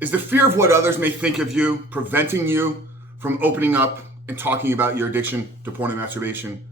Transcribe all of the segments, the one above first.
Is the fear of what others may think of you preventing you from opening up and talking about your addiction to porn and masturbation?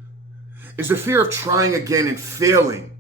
Is the fear of trying again and failing,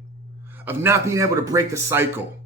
of not being able to break the cycle,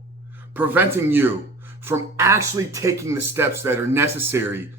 preventing you from actually taking the steps that are necessary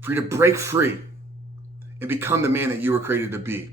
for you to break free and become the man that you were created to be?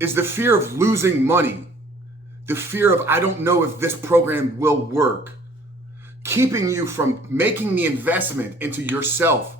Is the fear of losing money, the fear of I don't know if this program will work, keeping you from making the investment into yourself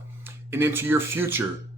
and into your future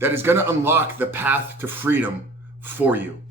that is going to unlock the path to freedom for you?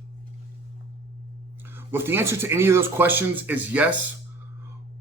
Well, if the answer to any of those questions is yes,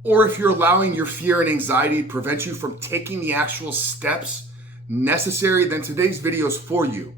or if you're allowing your fear and anxiety to prevent you from taking the actual steps necessary, then today's video is for you.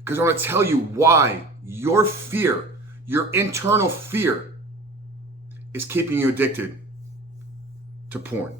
Because I want to tell you why your fear, your internal fear, is keeping you addicted to porn.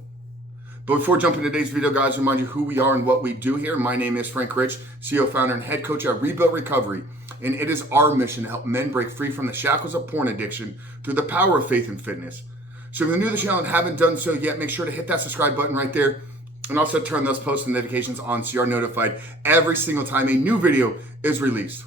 But before jumping into today's video, guys, remind you who we are and what we do here. My name is Frank Rich, CEO, founder, and head coach at Rebuilt Recovery. And it is our mission to help men break free from the shackles of porn addiction through the power of faith and fitness. So if you're new to the channel and haven't done so yet, make sure to hit that subscribe button right there. And also turn those post notifications on so you are notified every single time a new video is released.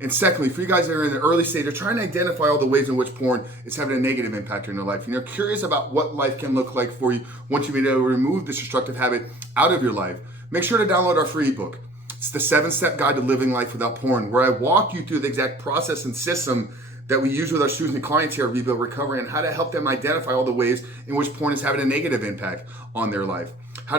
And secondly, for you guys that are in the early stage of trying to identify all the ways in which porn is having a negative impact in your life, and you're curious about what life can look like for you once you've been able to remove this destructive habit out of your life, make sure to download our free ebook. It's the 7-Step Guide to Living Life Without Porn, where I walk you through the exact process and system that we use with our students and clients here at Rebuilt Recovery and how to help them identify all the ways in which porn is having a negative impact on their life. How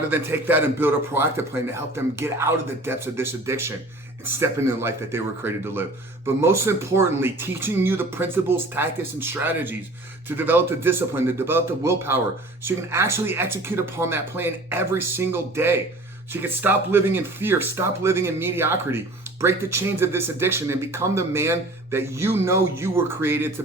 to then take that and build a proactive plan to help them get out of the depths of this addiction and step into the life that they were created to live. But most importantly, teaching you the principles, tactics, and strategies to develop the discipline, to develop the willpower, so you can actually execute upon that plan every single day. So you can stop living in fear, stop living in mediocrity, break the chains of this addiction, and become the man that you know you were created to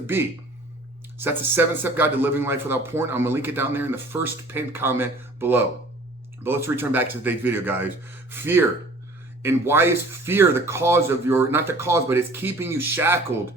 be. So that's a 7-Step Guide to Living Life Without Porn. I'm gonna link it down there in the first pinned comment below. But let's return back to today's video, guys. Fear. And why is fear the cause of your, not the cause, but it's keeping you shackled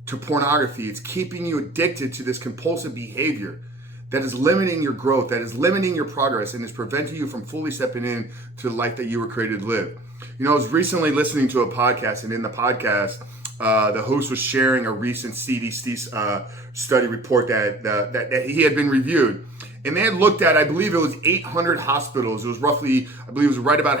to pornography. It's keeping you addicted to this compulsive behavior that is limiting your growth, that is limiting your progress, and is preventing you from fully stepping in to the life that you were created to live. You know, I was recently listening to a podcast, and in the podcast, the host was sharing a recent CDC study report that he had been reviewed. And they had looked at, I believe it was 800 hospitals. It was roughly, I believe it was right about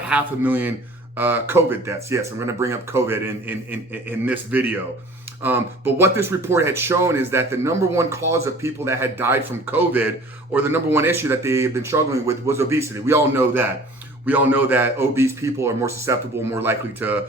500,000 COVID deaths. Yes, I'm going to bring up COVID in this video. But what this report had shown is that the number one cause of people that had died from COVID, or the number one issue that they had been struggling with, was obesity. We all know that. We all know that obese people are more susceptible, more likely to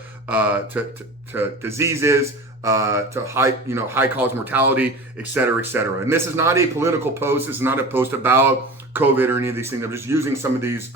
diseases, to high cause mortality, et cetera, et cetera. And this is not a political post. This is not a post about COVID or any of these things. I'm just using some of these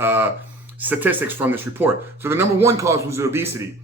statistics from this report. So the number one cause was obesity.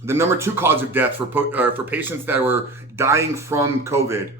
The number two cause of death for patients that were dying from COVID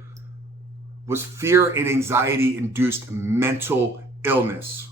was fear and anxiety-induced mental illness.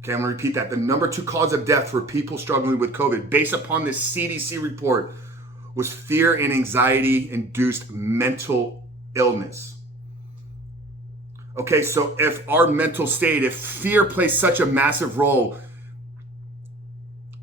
Okay, I'm going to repeat that. The number two cause of death for people struggling with COVID, based upon this CDC report, was fear and anxiety-induced mental illness. Okay, so if our mental state, if fear plays such a massive role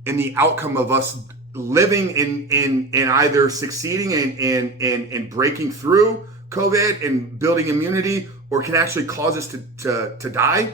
in the outcome of us living in either succeeding in breaking through COVID and building immunity, or can actually cause us to die,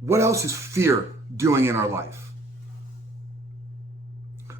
what else is fear doing in our life?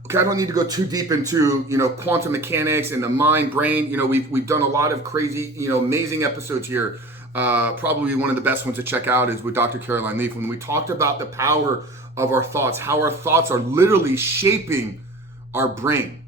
Okay, I don't need to go too deep into, quantum mechanics and the mind, brain. We've done a lot of crazy, amazing episodes here. Probably one of the best ones to check out is with Dr. Caroline Leaf, when we talked about the power of our thoughts, how our thoughts are literally shaping our brain.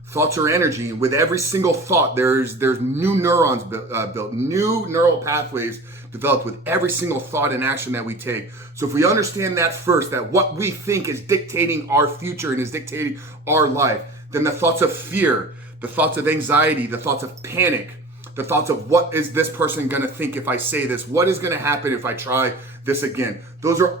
Thoughts are energy. With every single thought, there's new neurons built, new neural pathways developed with every single thought and action that we take. So if we understand that first, that what we think is dictating our future and is dictating our life, then the thoughts of fear, the thoughts of anxiety, the thoughts of panic, the thoughts of what is this person going to think if I say this? What is going to happen if I try this again? Those are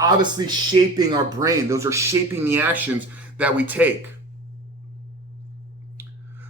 obviously shaping our brain. Those are shaping the actions that we take.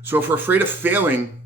So if we're afraid of failing,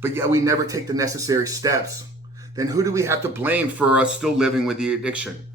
but yet we never take the necessary steps then who do we have to blame for us still living with the addiction?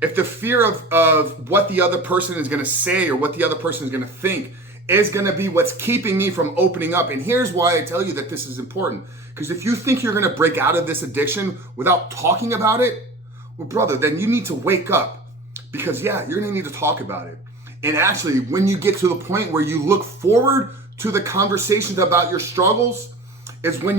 If the fear of what the other person is going to say or what the other person is going to think is going to be what's keeping me from opening up, and here's why I tell you that this is important. Because if you think you're going to break out of this addiction without talking about it, well, brother, then you need to wake up. Because yeah, you're going to need to talk about it. And actually, when you get to the point where you look forward to the conversations about your struggles, is when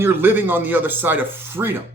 you're living on the other side of freedom.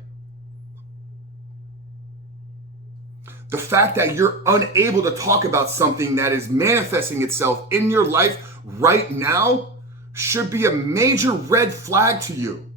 The fact that you're unable to talk about something that is manifesting itself in your life right now should be a major red flag to you.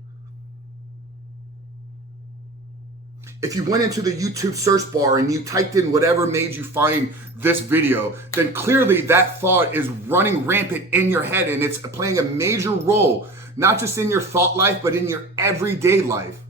If you went into the YouTube search bar and you typed in whatever made you find this video, then clearly that thought is running rampant in your head and it's playing a major role, not just in your thought life, but in your everyday life.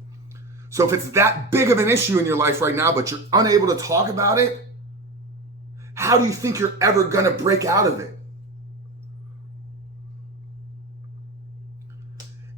So if it's that big of an issue in your life right now, but you're unable to talk about it, how do you think you're ever going to break out of it?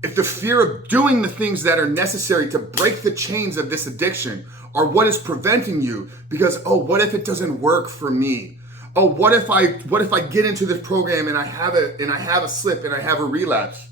If the fear of doing the things that are necessary to break the chains of this addiction are what is preventing you because, oh, what if it doesn't work for me? Oh, what if I get into this program and I have a slip and I have a relapse?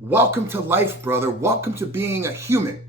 Welcome to life, brother. Welcome to being a human.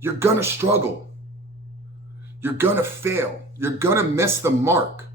You're going to struggle. You're going to fail. You're going to miss the mark,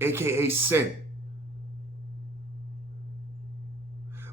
aka sin.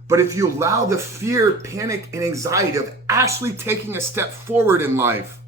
But if you allow the fear, panic, and anxiety of actually taking a step forward in life,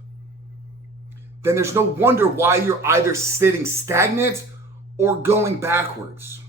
then there's no wonder why you're either sitting stagnant or going backwards.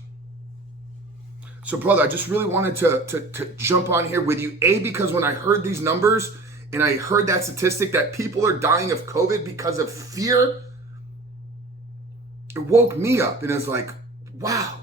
So, brother, I just really wanted to jump on here with you. Because when I heard these numbers and I heard that statistic that people are dying of COVID because of fear, it woke me up and it's like, wow,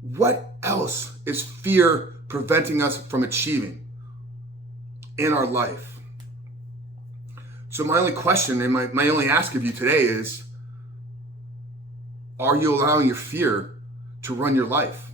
what else is fear preventing us from achieving in our life? So my only question and my only ask of you today is, are you allowing your fear to run your life?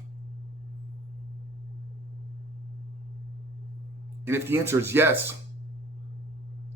And if the answer is yes,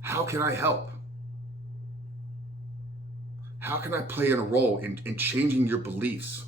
how can I help? How can I play in a role in changing your beliefs?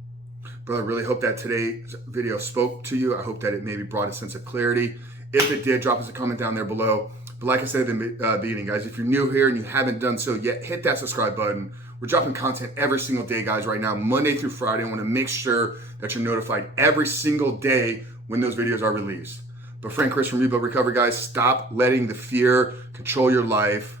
Brother, I really hope that today's video spoke to you. I hope that it maybe brought a sense of clarity. If it did, drop us a comment down there below. But like I said at the beginning, guys, if you're new here and you haven't done so yet, hit that subscribe button. We're dropping content every single day, guys, right now, Monday through Friday. I want to make sure that you're notified every single day when those videos are released. But Frank Chris from Rebuild Recovery, guys, stop letting the fear control your life.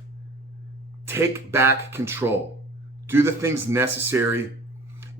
Take back control. Do the things necessary.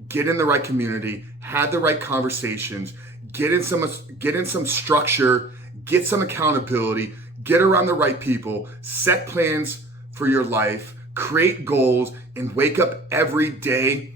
Get in the right community. Have the right conversations. Get in some structure. Get some accountability. Get around the right people. Set plans for your life. Create goals and wake up every day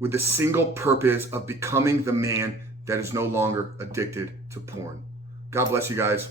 with the single purpose of becoming the man that is no longer addicted to porn. God bless you guys.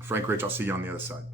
Frank Rich, I'll see you on the other side.